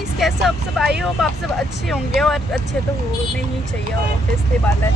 Guys, कैसे आप सब? आई होप आप सब अच्छे होंगे और अच्छे तो होने ही चाहिए, ऑब्वियसली बात है।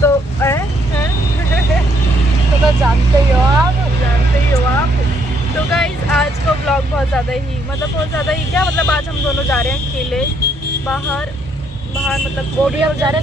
तो तो जानते ही हो आप। तो गाइस, आज का व्लॉग बहुत ज़्यादा ही क्या मतलब आज हम दोनों जा रहे हैं अकेले बाहर मतलब बोडिया जा रहे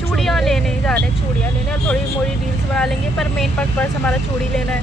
चूड़ियाँ लेने जा रहे हैं, चूड़ियाँ लेने और थोड़ी मोड़ी रील्स बना लेंगे, पर मेन पर्पस हमारा चूड़ी लेना है।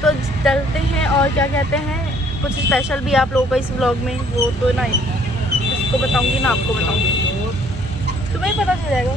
तो चलते हैं। और क्या कहते हैं, कुछ स्पेशल भी आप लोगों का इस व्लॉग में, वो तो ना इसको बताऊंगी ना आपको बताऊंगी, तुम्हें ही पता चल जाएगा।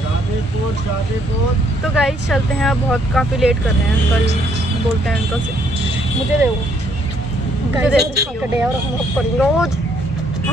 तो गाइस चलते हैं, अब बहुत काफ़ी लेट कर रहे हैं। अंकल बोलते हैं अंकल से मुझे दे और हम लोग पढ़ेंगे रोज।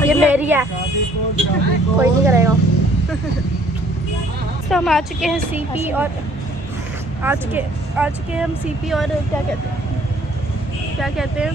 ये मेरी है, कोई नहीं करेगा। तो हम आ चुके हैं सीपी और आ चुके हैं हम सीपी और क्या कहते हैं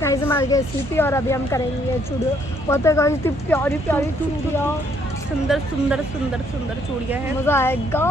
गाइस हम आ गए सीपी और अभी हम करेंगे चूड़ियाँ। बहुत है गाइस, इतनी प्यारी प्यारी चूड़ियाँ, सुंदर सुंदर सुंदर सुंदर चूड़ियाँ हैं। मज़ा आएगा।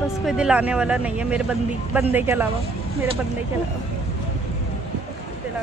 बस कोई दिलाने वाला नहीं है मेरे बंदे के अलावा, दिलाने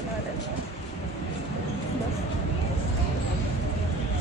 वाला है बस।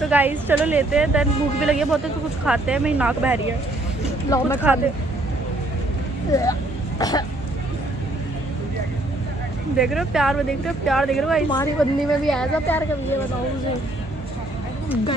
तो गाइस चलो लेते हैं, देन भूख भी लगी है बहुत है, तो कुछ खाते हैं। मेरी नाक बह रही है, लो मैं खाते देख रहे हो प्यार में, देख रहे हो गाइस। हमारी बंदी में भी ऐसा प्यार कर दिया, बताओ मुझे।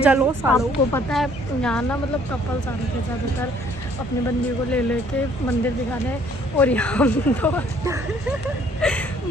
चलो सालो आपको पता है यहाँ ना मतलब कपल सारे के ज़्यादातर अपनी बंदी को ले लेके मंदिर दिखाने, और यहाँ तो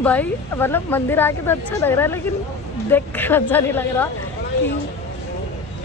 भाई मतलब मंदिर आके तो अच्छा लग रहा है, लेकिन देख कर अच्छा नहीं लग रहा कि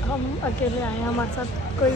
हम अकेले आए हैं, हमारे साथ कोई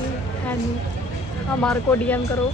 है नहीं। हमारे को डीएम करो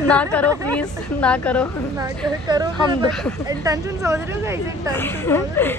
ना करो प्लीज़, ना करो हम इंटेंशन समझ रहे हो गाइस, इंटेंशन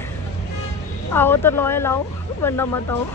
आओ तो लॉयल आओ, वरना मत आओ।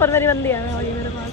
पर मेरी बंदी है भाई मेरे पास,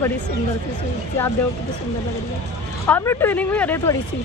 बड़ी सुंदर सी याद देखो कितनी सुंदर लग रही है। आपने ट्रेनिंग भी करे थोड़ी सी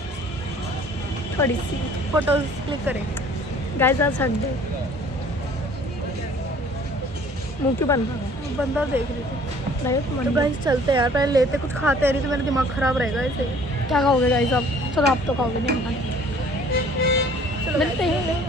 फोटोज क्लिक करेंगे गाइस। आज संडे मुँह क्यों बन रहा है, बंदा देख रहे थे। नहीं तो गाइस चलते हैं यार, पहले लेते, कुछ खाते हैं नहीं तो मेरा दिमाग खराब रहेगा ऐसे। क्या खाओगे गाइस आप? चलो आप तो खाओगे नहीं, हम चलो मिलते ही नहीं।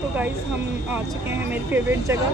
तो गाइस हम आ चुके हैं मेरी फेवरेट जगह।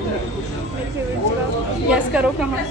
गैस करो कहाँ?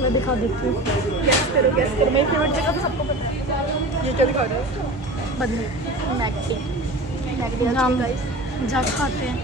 मैं दिखा देती हूँ। गैस करो मेरी फेवरेट जगह तो सबको पता है। ये क्या दिखा रहे हो? बदले मैगडी गाइस, जब खाते हैं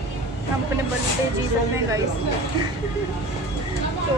हम अपने बर्थडे जी सकते हैं गाइस। तो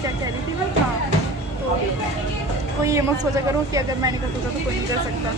क्या कह रही थी मैं? हाँ, तो कोई ये मत सोचा करो कि अगर मैंने कर सोचा तो कोई नहीं कर सकता।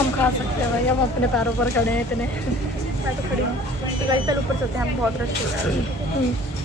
हम खा सकते हैं भाई, हम अपने पैरों पर खड़े हैं इतने। मैं तो खड़ी हूँ। तो गाइस पहले ऊपर चलते हैं, हम बहुत रश हो रहा है,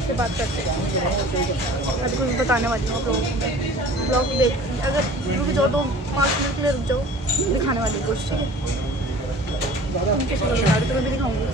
से बात करते हैं। मैं तो कुछ बताने वाली हूँ आप लोगों को। ब्लॉग देख, अगर रुक जाओ 2-5 मिनट के लिए रुक जाओ, दिखाने वाली कोशिश, ठीक है? उनकी शक्ल बता रही तो मैं भी दिखाऊँगी।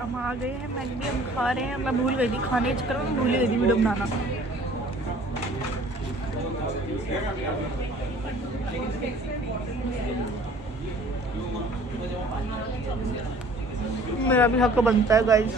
हम आ गए हैं, मैगडी हम खा रहे हैं। मैं भूल गई थी खाने के चक्कर में, भूल गई थी वीडियो बनाना। मेरा भी हक बनता है गाइस।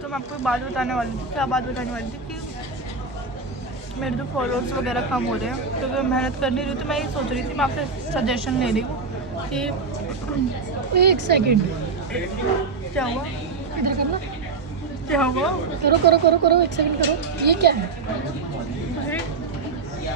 तो मैं आपको बात बताने वाली थी। क्या बात बताने वाली थी कि मेरे जो फॉलोअर्स वगैरह कम हो रहे हैं, तो मैं मेहनत कर नहीं रही, तो मैं ये सोच रही थी, मैं आपसे सजेशन ले रही हूँ कि एक सेकंड, क्या हुआ? इधर करना, क्या हुआ? करो 1 सेकंड करो। ये क्या है?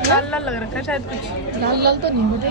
लाल लाल लग रखा है शायद, कुछ लाल तो नहीं मुझे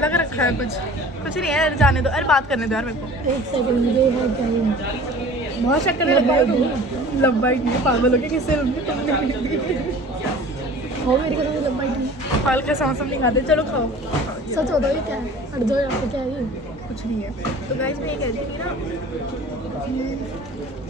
लग रखा है, कुछ नहीं है, जाने दो। अरे बात करने दो यार मेरे को। 1 सेकंड, मुझे है क्या ये? बहुत शक करने लग तुम। लंबाई नहीं पागल हो गया, किससे हो मेरी कसम लंबाई की फल का समोसा नहीं खाते। चलो खाओ। सच बताओ ये क्या है? हट जाओ यहाँ पे, क्या है ये? कुछ नहीं है। तो गाइस मैं ये कहती थी ना,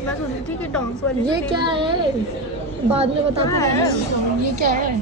मैं सोच रही थी कि टॉन्स वाली ये क्या है? बाद में बताते हैं। ये क्या है?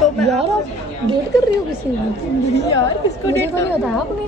तो मैं यार आप डेट कर रही हो किसी को? नहीं यार, किसको मुझे डेट तो नहीं कर, बताया आपने।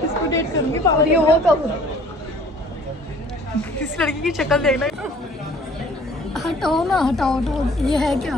किसको डेट करूँगी? और ये हुआ कब? किस लड़की की शक्ल देखना। हटाओ ना, हटाओ। ये है क्या?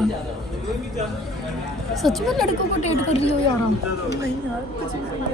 सच में लड़कों को डेट कर रही हो यार? नहीं यार, कुछ नहीं है।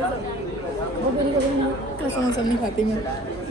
वो मेरी कसम का समोसा नहीं खाती मैं।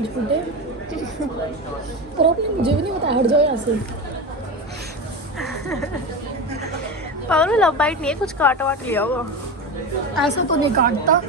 झूठे प्रॉब्लम मुझे भी नहीं पता, हट जाओ यहाँ से। पागल लव बाइट नहीं है, कुछ काट वाट लिया होगा। ऐसा तो नहीं काटता,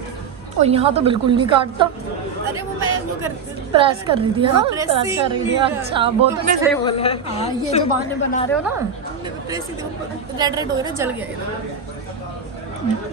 और यहाँ तो बिल्कुल नहीं काटता। अरे वो मैं वो कर प्रेस कर रही थी है ना, हाँ, प्रेस कर रही थी। अच्छा बहुत तुमने अच्छा। सही बोला है। हाँ ये जो बहाने बना रहे हो ना, प्रेस रेड रेड हो गया ना, जल गया ये तो।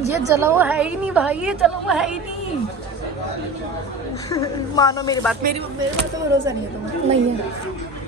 ये जला हुआ है ही नहीं भाई, ये जला हुआ है ही नहीं। मानो मेरी बात, मेरी बात तो भरोसा नहीं है तुम्हें। नहीं है,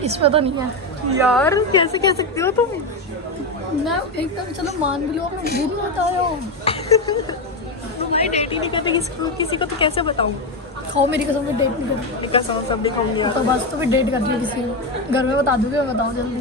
इस पे तो नहीं है यार कैसे कह सकती हो तुम? मैं एकदम, चलो मान भी लो, आपने मुझे नहीं बताया। तुम्हारी डेट ही नहीं करते किसी को तो कैसे बताऊँ? खाओ मेरी कसम, में डेट नहीं करती कसम सब दिखाऊंगी यार। तो बस, तो फिर डेट कर लियो किसी को, घर में बता दोगे? बताओ जल्दी।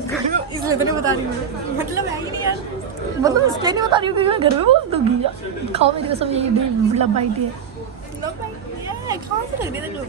इसलिए तो नहीं बता रही हूँ, मतलब है ही नहीं यार। मतलब इसलिए नहीं बता रही हूँ क्योंकि मैं घर में बोल दूंगी यार। खाओ मेरी कसम, ये लव बाइट है लव बाइट है, कहाँ से लग रही है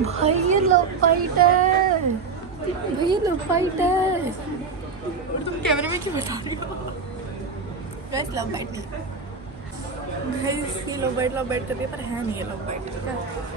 भाई, ये लव बाइट है भाई, ये लव बाइट है। और तुम कैमरे में क्यों बता रही हो? गाइस लव बाइट नहीं, गाइस ये लव बाइट कर रही है, पर है नहीं है लव बाइट। ठीक है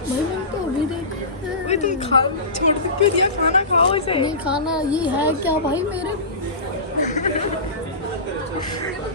भाई मैंने तो अभी देखा है। भाई, तुम खा छोड़ दो, क्यों दिया? खाना खाओ इसे। नहीं खाना, ये है क्या भाई मेरे?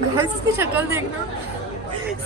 गाइस इसकी शक्ल देखना,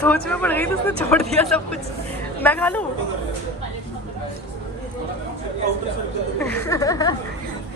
सोच में पड़ गई तो उसने छोड़ दिया सब कुछ। मैं खा लूँ?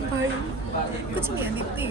भाई कुछ नहीं है दीप्ति।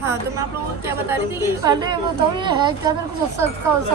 हाँ तो मैं आप लोगों को क्या बता रही थी कि पहले ये बताओ ये है क्या, मेरे को सच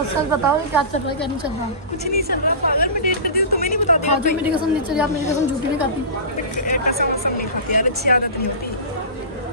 सच बताओ, ये क्या चल रहा है क्या नहीं चल रहा। कुछ नहीं चल रहा पागल, मैं डेट करती हूँ तुम्हें नहीं बताती। खा जो मेरी कसम नहीं चली, आप मेरी कसम झूठी नहीं खाती। कसम वसम नहीं खाती यार, अच्छी आदत नहीं होती।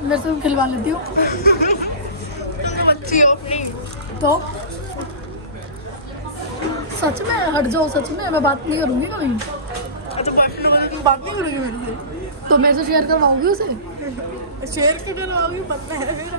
मेरे से खिलवा लेती हो तुम तो बच्ची हो अपनी। तो सच में हट जाओ, सच में मैं बात नहीं करूँगी कभी। अच्छा बॉयफ्रेंड वाले तुम बात नहीं करोगी मेरे से? तो मेरे से शेयर करवाओगी उसे? शेयर क्यों करवाओगी? पता है मेरा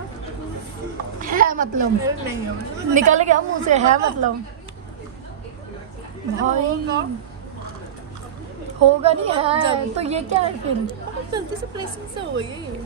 है मतलब, मेरा नहीं है। निकल गया मुँह से, है मतलब भाई। होगा नहीं है तो ये क्या है फिर? गलती से प्रेसिंग से हो गई है ये।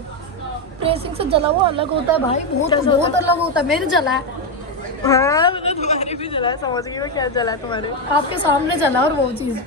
प्रेसिंग से जला हुआ अलग होता है भाई, बहुत अलग होता है। मेरे जला है, हाँ मतलब तुम्हारी भी जला है, समझ गई मैं क्या जला है तुम्हारे। आपके सामने जला और वो चीज़।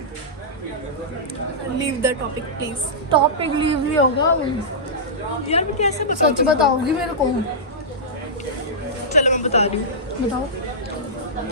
Leave the topic please. Topic leave नहीं होगा, यार मैं कैसे बताऊँ? सच बताओगी मेरे को? चलो मैं बता रही हूँ। बताओ।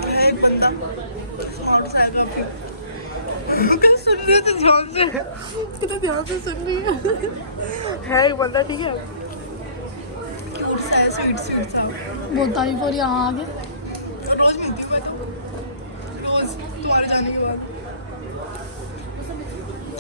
है एक बंदा स्मार्ट सा है, क्या सुन रही है तो ध्यान से, कितना ध्यान से सुन रही है एक बंदा, ठीक है क्यूट सा है, स्वीट स्वीट सा। वो तारीफ और यहाँ आगे रोज मिलती हूँ मैं तो, रोज तुम्हारे जाने के बाद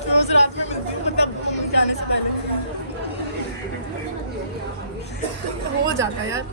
रोज रात में मिलती हूँ, मतलब जाने से पहले हो जाता है यार।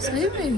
सही में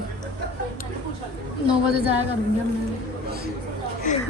9 बजे जाया करूँगी हम,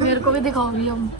मेरे को भी दिखाओगी हम।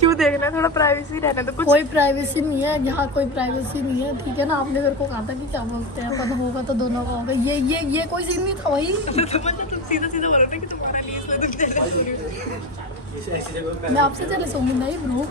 क्यों देखना है, थोड़ा प्राइवेसी रहना तो कुछ। कोई प्राइवेसी नहीं है यहाँ, कोई प्राइवेसी नहीं है, ठीक है ना? आपने मेरे को कहा था कि क्या बोलते हैं, अपन होगा तो दोनों का होगा। ये कोई सीन नहीं था भाई। मतलब तुम सीधा सीधा बोलो ना कि तुम्हारा लिए इसलिए तुम jealous हो रही हो। मैं आपसे जेलस होंगी नहीं ब्रो,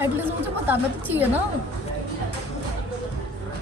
एटलीस्ट मुझे बताना तो चाहिए ना।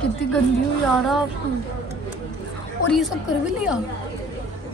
कितनी गंदी हो यार आप, और ये सब कर भी लिया।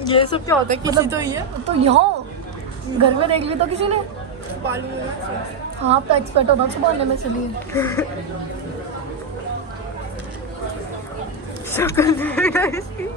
ये सब क्या होता है? किसी तो ही है तो यहाँ घर में देख लिया तो किसी ने। बालू में। हाँ आप तो एक्सपर्ट हो ना छुपाने में, चलिए। शक्ल देखना इसकी,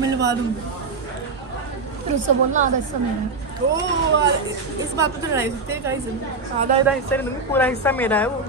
मिलवा दूँ। फिर उससे बोलना आधा हिस्सा मेरा है। ओ इस बात पे तो लड़ाई सकते हैं गाइस, आधा हिस्सा नहीं दूंगी, पूरा हिस्सा मेरा है वो।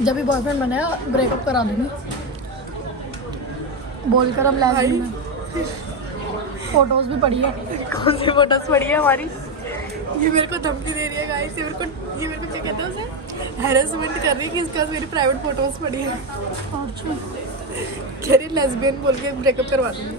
जब भी बॉयफ्रेंड बनाया ब्रेकअप करा दूंगी, बोलकर हम भाई। लेस में। फोटोज भी पड़ी है। कौन सी फोटोज पड़ी है हमारी? ये मेरे को धमकी दे रही है गाइस, ये मेरे को क्या कहते हैं उसे, हैरेसमेंट कर रही है कि इसके पास मेरी प्राइवेट फोटोज पड़ी है। अच्छा कह रही लेस्बियन बोल के ब्रेकअप करवा दूंगी।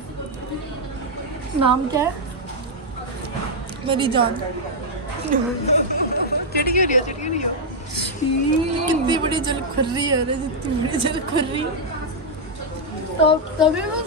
नाम क्या है? मेरी जान। चिड़ी क्यों रही हो? कितनी बड़ी जल खुर्री है रे, जितनी बड़ी जल खुर्री। तो तभी मैं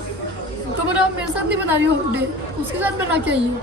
तुम्हारा मेरे साथ नहीं बना रही हो डे, उसके साथ बना के आई हो।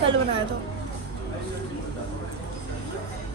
कल बनाया था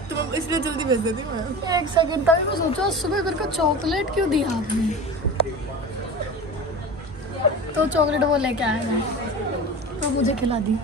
तो इसलिए जल्दी भेज देती हूँ मैं। एक सेकंड तभी मैं सोचा सुबह मेरे को चॉकलेट क्यों दी आपने, तो चॉकलेट वो लेके आया था तो मुझे खिला दी।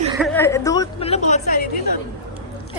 दो मतलब बहुत सारी थी ना,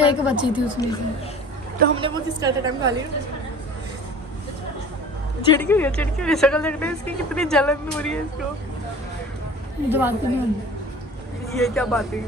एक बची थी उसमें से। तो हमने वो किस करते टाइम खा ली। चिड़की हुई है, चिड़की हुई है, शक्ल देख रहे हैं इसकी कितनी जलन हो रही है इसको। मुझे बात नहीं होनी। ये क्या बात है?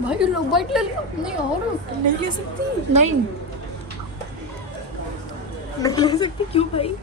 भाई लोग बाइट ले लियो। नहीं और नहीं ले सकती, नहीं नहीं ले सकती। क्यों भाई?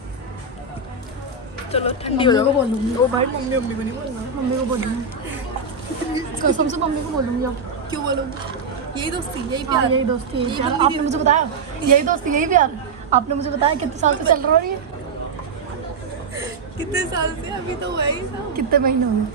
चलो ठंडी मम्मी हो को जाओ। बोलूंगी। ओ भाई मम्मी मम्मी को नहीं बोलना। मम्मी को बोलूंगी कसम से मम्मी को बोलूंगी अब। क्यों बोलोगे? यही दोस्ती, यही हाँ प्यार। यही दोस्ती यही यही प्यार। बंदी आपने थी। मुझे बताया यही दोस्ती यही प्यार। आपने मुझे बताया कितने साल से चल रहा है ये? कितने साल से? अभी तो हुआ ही था, कितने महीने हुए?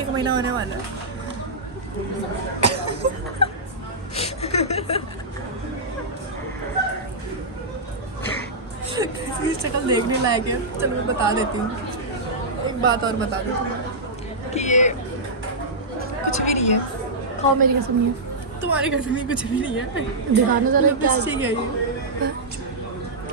1 महीना होने वाला है। इसकी शक्ल देखने लायक है। चलो मैं बता देती हूँ, एक बात और बता देती हूँ कि ये कुछ भी नहीं है। खाओ मेरी कसम ये। तुम्हारे घर में कुछ भी नहीं है। दिखाना जरा क्या लिपस्टिक है ये,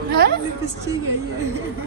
है। लिपस्टिक है ये।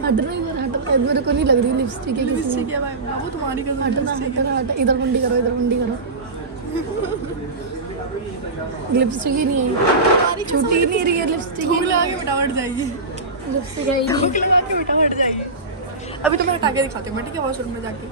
हटना इधर हटना। मेरे को नहीं लग रही लिपस्टिक है किसी लिपस्टिक में। है भाई, वो तुम्हारी घर में हटना लिपस्टिक है। हटना हटना। इधर मुंडी करो इधर मुंडी करो। लिपस्टिक ही नहीं है। छुट्टी ही नहीं रही है लिपस्टिक ही थूक लगा के बेटा हट जाएगी। लिपस्टिक है ही नहीं। थूक लगा के बेटा हट जाएगी। अभी तो मैं हटा के दिखाती हूँ मैं, ठीक है, वॉशरूम में जाके।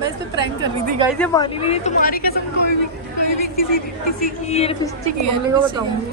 मैं इस पे प्रैंक कर रही थी गाइस, ये मानी नहीं रही। तुम्हारी कसम कोई भी किसी की ये लिपस्टिक है। मम्मी को बताऊंगी।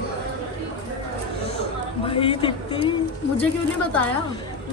भाई दीप्ति, मुझे क्यों नहीं बताया?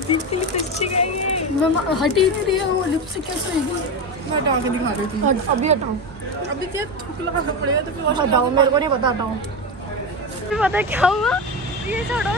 दीप्ति लिपस्टिक है ये। मैं हटी ही नहीं रही है वो लिपस्टिक कैसे होगी? मैं हटा के दिखा देती हूँ। अभी हटाओ। अभी क्या थूक लगाना पड़ेगा तो फिर वॉशरूम हटाओ मेरे को नहीं पता। हटाओ। पता है क्या हुआ? ये छोड़ो।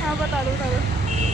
हाँ बता दो बता दो।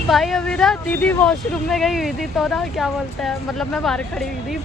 भाई अभी ना दीदी वॉशरूम में गई हुई थी तो ना क्या बोलते हैं मतलब मैं बाहर खड़ी हुई थी।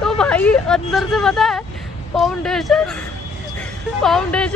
तो भाई अंदर से पता है फाउंडेशन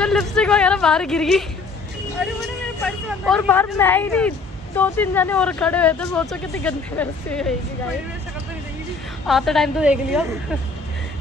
लिपस्टिक वगैरह बाहर गिर गई। अरे मैंने मेरे पर्स में और बाहर मैं ही नहीं 2-3 जने और खड़े हुए थे। सोचो कितनी गंदी मेरे से रहेगी गाइस। मेरी शक्ल तो नहीं थी। आते टाइम तो देख लिया।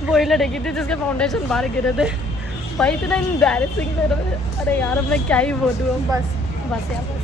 वही लड़की थी जिसके फाउंडेशन बाहर गिरे थे। भाई इतना एम्बैरेसिंग मेरे। अरे यार अब मैं क्या ही बोलूँ। बस यार बस।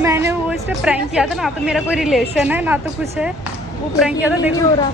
मैंने वो इस पे प्रैंक किया था ना, तो मेरा कोई रिलेशन है ना तो कुछ है। वो प्रैंक किया था, देखो हो रहा।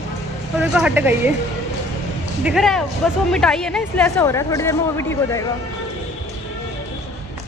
वो देखो हट गई है, दिख रहा है। बस वो मिटाई है ना इसलिए ऐसा हो रहा है। थोड़ी देर में वो भी ठीक हो जाएगा।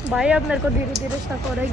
भाई अब मेरे को धीरे धीरे शक हो रहा है।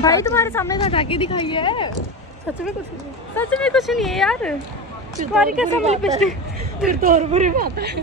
भाई तुम्हारे सामने से हटा के दिखाई है। सच में कुछ नहीं। सच में कुछ नहीं है यार। तुम्हारी कैसे लिपस्टिक? फिर तो और बुरी बात है।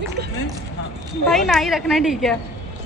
भाई ना ही रखना है, ठीक है।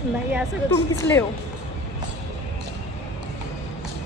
नहीं ऐसा कुछ तुम किस लिए हो?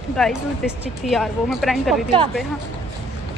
गाइस लिपस्टिक थी यार, वो मैं प्रैंक कर रही थी पक्का? उस पे। हाँ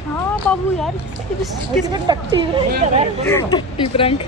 हाँ बाबू यार, किसमें टट्टी टट्टी प्रैंक।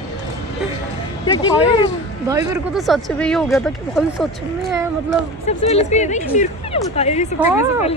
भाई मेरे को तो सच में ही हो गया था कि भाई सच में है मतलब। सबसे पहले इसको ये था कि मेरे को नहीं बताया ये सब करने से पहले।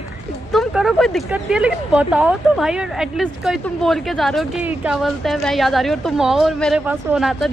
तुम करो कोई दिक्कत नहीं है लेकिन बताओ तो भाई। एटलीस्ट कोई तुम बोल के जा रहे हो कि क्या बोलते हैं मैं याद आ रही हूँ और तुम आओ और मेरे पास फोन आता है।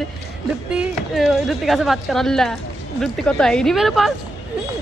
ऋतिका से बात करा ला। ऋतिका तो है ही नहीं मेरे पास।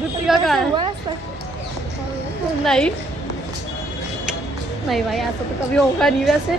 ऋतिका कहाँ है? नहीं नहीं भाई ऐसा तो कभी होगा नहीं वैसे।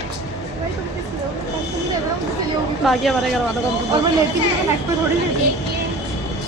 बाकी हमारे घर वालों का और मैं लेती भी नेट पे थोड़ी लेती।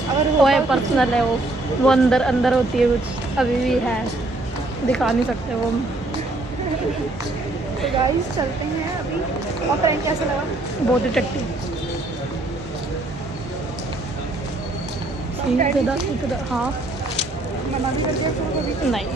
अगर वो है पर्सनल है वो अंदर होती है कुछ अभी भी है, दिखा नहीं सकते वो। तो गाइस चलते हैं अभी। और प्रैंक कैसा लगा? बहुत ही टट्टी। हाँ मना भी कर दिया शुरू कभी? नहीं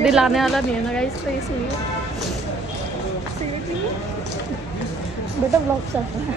दिलाने वाला नहीं है ना गाइस, तो इसलिए बेटा ब्लॉग चल रहा है।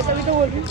तभी तो बोल रही हूँ।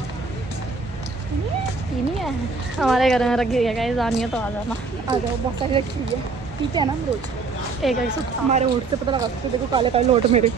ये नहीं है हमारे घर में रखी है गाइस। आनी है तो आ जाना। आ जाओ, बहुत सारी रखी हुई है। ठीक है ना रोज एक एक सब हमारे होठ से पता लगा सकते हो। देखो काले काले होठ मेरे।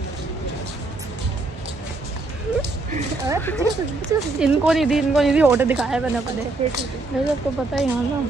इनको नहीं दी होटल दिखाया मैंने अपने। मेरे सबको पता है यहाँ ना।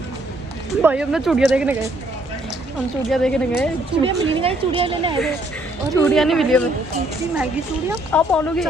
भाई हमने चूड़ियाँ देखने गए। चूड़ियाँ मिली नहीं, चूड़ियाँ लेने आए थे। चूड़ियाँ नहीं मिली हमें। इतनी महंगी चूड़ियाँ। आप पाओगे?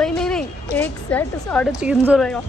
नहीं एक सेट 350 रुपये का।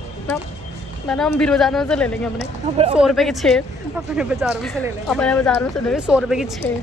मैंने हम बिरोजाना से ले लेंगे अपने 100 रुपये की 6। अपने बाजार में से ले लें। अपने बाजार में से लेंगे 100 रुपये की 6।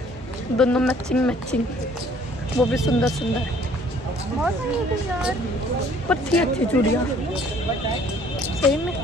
दोनों मैचिंग वो भी सुंदर बहुत महंगी थी यार, पर थी अच्छी चूड़ियाँ सही में।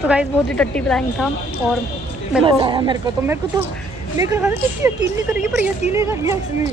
तो गाइस बहुत ही टट्टी प्रैंक था और मेरे को मैं कहा था यकीन नहीं करेगी, पर यकीन नहीं कर लिया इसने।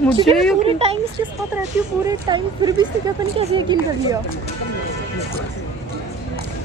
मुझे पूरे टाइम इसके साथ रहती हूँ, पूरे टाइम, फिर भी इसने क्या पता नहीं कैसे यकीन कर लिया।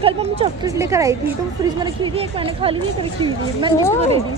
कल मम्मी चॉकलेट लेकर आई थी तो फ्रिज में रखी थी, एक मैंने खा ली थी, एक रखी हुई थी, मैंने किसको दे दी।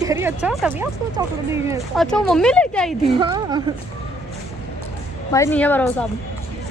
कह रही अच्छा तभी आपको चॉकलेट दी है। अच्छा वो मम्मी लेके आई थी। हाँ भाई नहीं है भरोसा। अब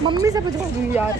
मम्मी से पूछवा दूँगी यार।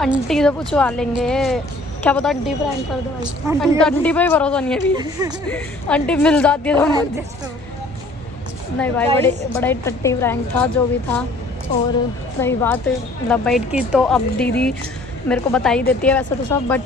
आंटी से पूछवा लेंगे, क्या पता आंटी प्रैंक कर दे भाई। आंटी पे ही भरोसा नहीं है अभी। आंटी मिल जाती है तो नहीं भाई, बड़ा ही टट्टी प्रैंक था जो भी था। और रही बात लव बाइट की, तो अब दीदी मेरे को बता ही देती है वैसे तो सब, बट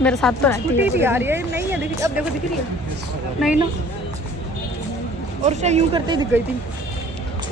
मेरे साथ तो रहती है यार। ये नहीं है, देखिए अब देखो, दिख रही है नहीं ना। और शायद यूँ करते ही दिख गई थी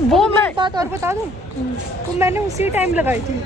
वो। मैं बात और बता दूँ, वो मैंने उसी टाइम लगाई थी।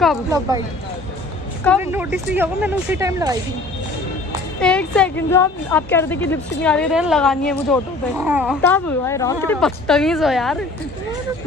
कब लव बाइट कब नोटिस नहीं होगा, मैंने उसी टाइम लगाई थी। एक सेकंड आप कह रहे थे कि लिपस्टिक नहीं आ रही है, लगानी है मुझे ऑटो पे। हाँ तब भाई राम कितनी बदतमीज हो यार।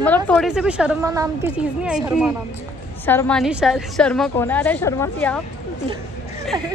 मतलब थोड़ी सी भी शर्मा नाम की चीज़ नहीं आई थी। शर्मा नहीं, शर्मा कौन है? अरे शर्मा सी आप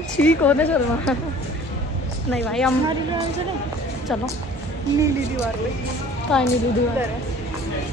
छी कौन है शर्मा? नहीं भाई हम चलो नीली दीवार पे कहाँ नीली दीवार।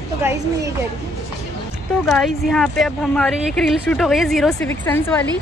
तो गाइज मैं ये कह रही थी, तो गाइज यहाँ पे अब हमारी एक रील शूट हो गई है जीरो सिविक सेंस वाली,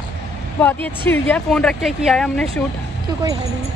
बहुत ही अच्छी हुई है। फ़ोन रख के किया है हमने शूट, क्यों कोई है नहीं?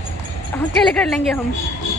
हाँ अकेले कर लेंगे हम,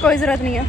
कोई ज़रूरत नहीं है।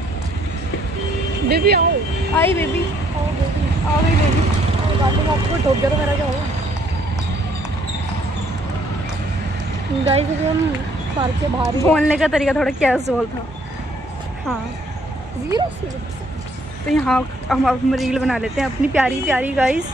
बेबी आओ। आई बेबी, आओ बेबी। आओ गई बेबी। गाड़ी में आपको ठोक गया तो मेरा क्या होगा? गाइस अभी हम पार्क के बाहर ही हैं। बोलने का तरीका थोड़ा कैजुअल था। हाँ जीरो सिविक। तो यहाँ हम रील बना लेते हैं अपनी प्यारी प्यारी गाइस।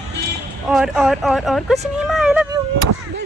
और कुछ नहीं, मैं आई लव यू।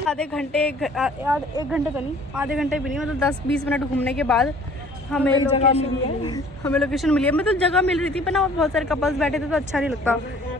आधे घंटे एक घंटे तो नहीं, आधे घंटे भी नहीं, मतलब 10-20 मिनट घूमने के बाद हमें जगह मिली है, हमें लोकेशन मिली है। मतलब जगह मिल रही थी पर ना बहुत सारे कपल्स बैठे थे तो अच्छा नहीं लगता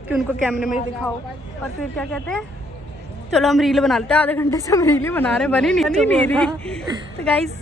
कि उनको कैमरे में दिखाओ। और फिर क्या कहते हैं, चलो हम रील बना लेते हैं। आधे घंटे से हम रील ही बना रहे, बनी नहीं रही। तो गाइस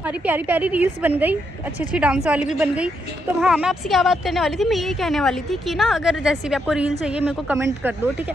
हमारी प्यारी प्यारी रील्स बन गई, अच्छी अच्छी डांस वाली भी बन गई। तो हाँ मैं आपसे क्या बात करने वाली थी, मैं ये कहने वाली थी कि ना अगर जैसे भी आपको रील चाहिए मेरे को कमेंट कर दो, ठीक है?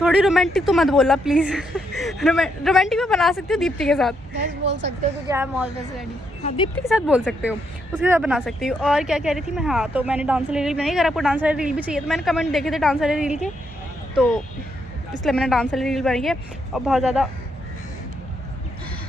थोड़ी रोमांटिक तो मत बोलना प्लीज़। रोमांटिक में बना सकती हो दीप्ति के साथ। गाइस बोल सकते हो क्योंकि आई एम ऑलवेज रेडी। हाँ दीप्ति के साथ बोल सकते हो, उसके साथ बना सकती हो। और क्या कह रही थी मैं, हाँ तो मैंने डांस वाली रील बनाई। अगर आपको डांस वाली रील भी चाहिए तो मैंने कमेंट देखे थे डांस वाली रील के, तो इसलिए मैंने डांस वाली रील बनाई है। और बहुत ज़्यादा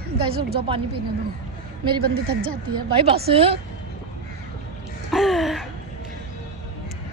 गाइस रुक जाओ, पानी पीने दो, मेरी बंदी थक जाती है भाई बस।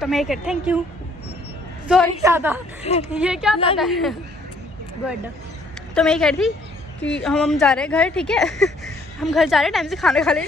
तो मैं कहती थैंक यू। सॉरी क्या था ये, क्या था? गुड। तो मैं ये कह रही थी कि हम जा रहे हैं घर, ठीक है? हम घर जा रहे हैं, टाइम से खाना खा लें,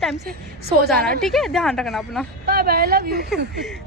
टाइम से सो जाना, ठीक है? ध्यान रखना अपना। Bye bye, love you.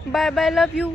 Bye bye, love you.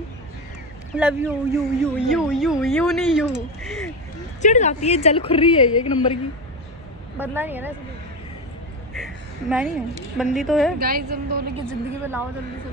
Love you you you you you you नहीं यू। चिढ़ जाती है, जल खुर रही है ये एक नंबर की। बदला नहीं है ना इसलिए। मैं नहीं हूँ, बंदी तो है। गाइस हम दोनों की जिंदगी में लाओ जल्दी से,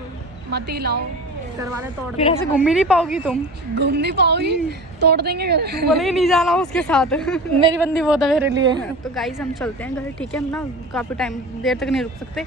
मत ही लाओ, घर वाले तोड़ फिर देंगे। ऐसे घूम ही नहीं पाओगी तुम, घूम नहीं पाओगी, तोड़ देंगे घर। बोले ही नहीं जाना उसके साथ। मेरी बंदी बहुत है मेरे लिए। तो गाइस हम चलते हैं घर, ठीक है? हम ना काफ़ी टाइम देर तक नहीं रुक सकते,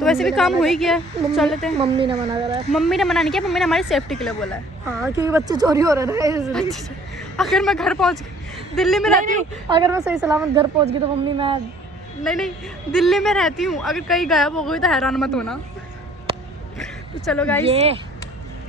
तो वैसे भी काम हो ही गया, चल लेते हैं। मम्मी ने मना करा है। मम्मी ने मना नहीं किया, मम्मी ने हमारी सेफ्टी के लिए बोला है। हाँ क्योंकि बच्चे चोरी हो रहे थे इसलिए। अगर मैं घर पहुंच दिल्ली में रहती हूँ, अगर मैं सही सलामत घर पहुंच गई तो मम्मी मैं नहीं दिल्ली में रहती हूँ, अगर कहीं गायब हो गई तो हैरान मत होना। तो चलो गाइस ये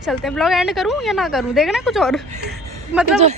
चलते हैं। ब्लॉग एंड करूँ या ना करूँ, देखना है कुछ और, मतलब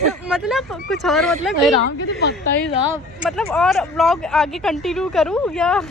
कुछ और, मतलब कि राम के तो पक्का ही साहब, मतलब और ब्लॉग आगे कंटिन्यू करूँ या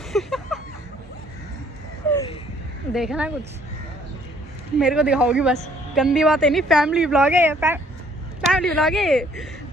देखना कुछ मेरे को दिखाओगी बस? गंदी बात है नहीं, फैमिली ब्लॉग है, फैमिली ब्लॉग है।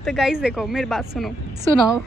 तो गाइस देखो मेरी बात सुनाओ।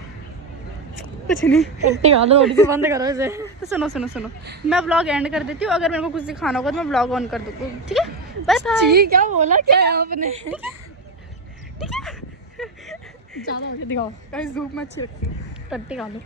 कुछ नहीं, पट्टी गालो थोड़ी सी, बंद करो इसे। तो सुनो, मैं ब्लॉग एंड कर देती हूँ। अगर मेरे को कुछ दिखाना होगा तो मैं ब्लॉग ऑन कर दूँगी, ठीक है? बस जी क्या बोला क्या है आपने? ज़्यादा हो गया, दिखाओ। गाइस धूप में अच्छी लगती है। पट्टी गालो।